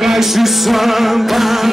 najrajši sem tam,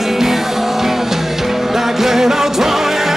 da gledal tvoje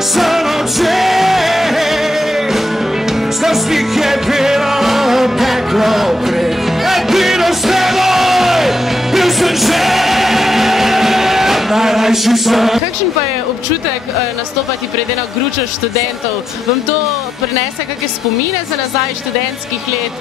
sanoče. Skozi njih je bilo peklo pred, edino s teboj bil sem že najrajši sem. Kakšen pa je občutek nastopati pred eno gručo študentov? Vam to prinese kakšne spomine za nazaj študentskih let?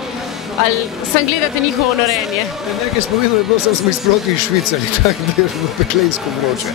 Ali sam gledate njihovo norenje? Nekaj spominov je bilo, samo smo jih sproti išvicali, tako da je bilo peklensko vroče.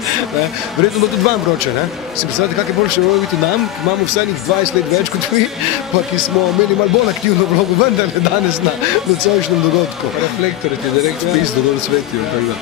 Verjetno bo tudi vam vroče, ne? Si predstavljate, kak je boljše vlogo biti nam, ki imamo vsaj 20 let več kot vi, pa ki smo imeli malo bolj aktivno vlogo, vendar ne danes na nocojšnjem dogodku. Reflektor ti direkt spis, da bolj svetijo, tako da.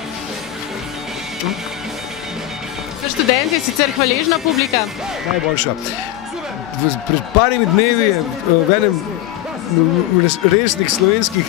Študent je sicer hvaležna publika? Najboljša. Pred parimi dnevi je v enem resnih slovenskih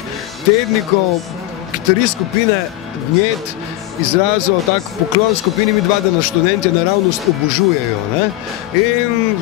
tednikov kitarist skupine Njet izrazil tak poklon skupini Midva, da nas študentje naravnost obožujejo. In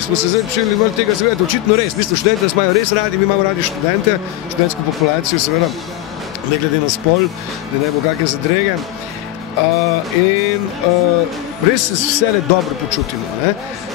smo se zdaj pričeli malo tega zavedati, očitno res. Mislim, študenti nas imajo res radi, mi imamo radi študente, študentsko populacijo, seveda, ne glede na spol, da ne bo kakšne zadrege. In res se vse dobro počutimo.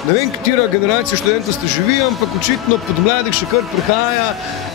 Ne vem, katera generacija študentov ste živi, ampak očitno pod mladih še kar prihaja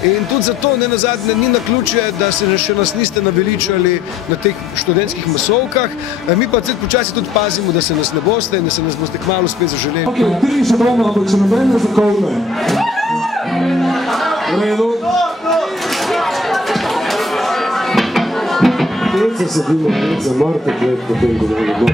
in tudi zato nenazadnje ni naključje, da se še nas niste naveličali na teh študentskih masovkah. Mi pa počasi tudi pazimo, da se nas ne boste in da se nas boste kmalu spet zaželeli. Ok, 3 še bomo, ampak če nobene zakovne. V redu. Pece se bilo, za market let potem govorimo.